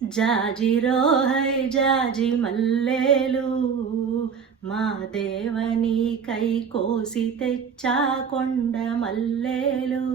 జాజిరో high జాజి మల్లేలు మా దేవనికై కోసి తెచ్చా కొండ మల్లేలు.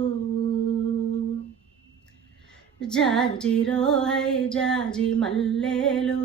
జాజిరో హై జాజి మల్లేలు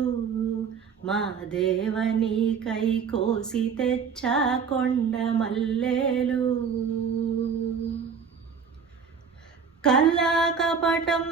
మా దేవనికై కోసి తెచ్చా కొండ మల్లేలు. కల్లా కపటం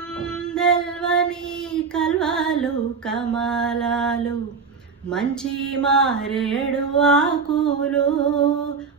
దెల్వని కల్వాలు కమలాలు మంచి మారేడు ఆకులు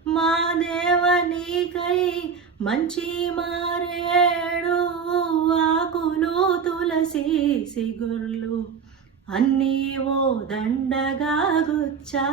మా దేవనికై మంచి మారేడు ఆకులు తులసి సిగుర్లు అన్నీ ఓ దండగా గుచ్చా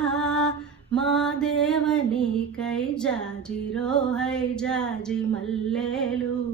మా దేవనికై జాజిరో హై జాజి మల్లేలు.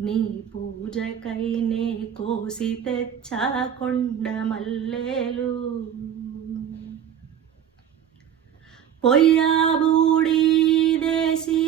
నీ పూజకై నే కోసి తెచ్చా కొండ మల్లేలు. పొయ్యాబూడి దేశీ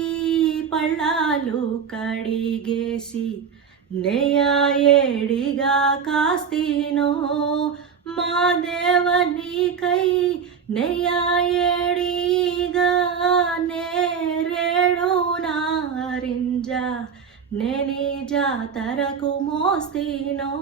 పళ్ళాలు కడిగేసి నెయ్య ఏడిగా కాస్తీనో మా దేవనికై నెయ్య ఏడిగా నేరేడు నారింజ నేని జాతరకు మోస్తీనో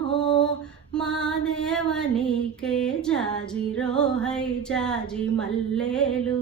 మా దేవనికే జాజిరో హై జాజి మల్లేలు.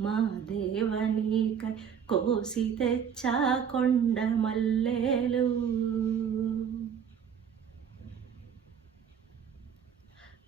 మా దేవనికై కోసి తెచ్చా కొండ మల్లేలు.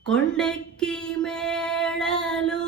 కొండెక్కి మేడలు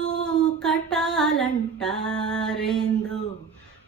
కట్టాలంటారేందో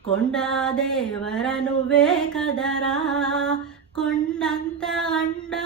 కొండా దేవర నువ్వే కదరా కొండంత అండా.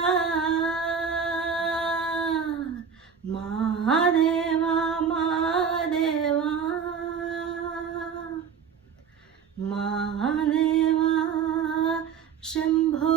మాదేవా మాదేవా మాదేవా శంభో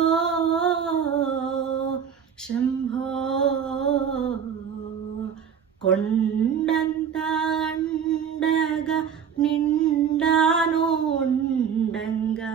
శంభో. కొండంత అండగా నిండాను ఉండంగా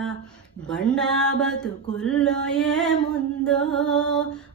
బండా బతుకుల్లో ఏముందో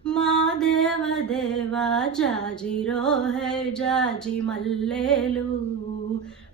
మా దేవదేవా జాజిరో హై జాజి మల్లేలు.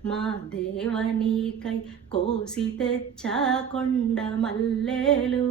మా దేవనికై కోసి తెచ్చా కొండ మల్లేలు.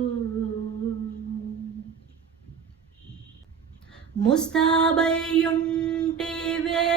ముస్తాబయ్యుంటివే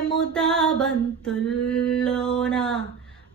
ముతాబంతుల్లోన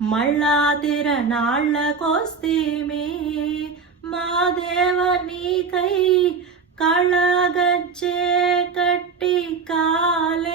మళ్ళా తిరణాళ్ళకొస్తీమి మా దేవనికై కళగజ్జే కట్టి కాళేశరలింగన్న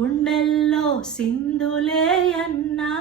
గుండెల్లో సింధులేయన్నా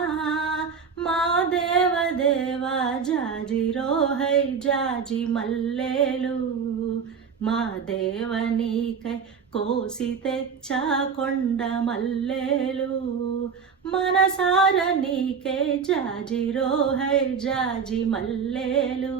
మా దేవదేవా జాజిరో హై జాజి మల్లేలు. మా దేవనికై కోసి తెచ్చా కొండ మల్లేలు. మనసార నీకే జాజిరో హై జాజి మల్లేలు.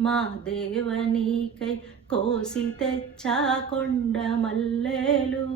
మా దేవనికై కోసి తెచ్చా కొండ మల్లేలు.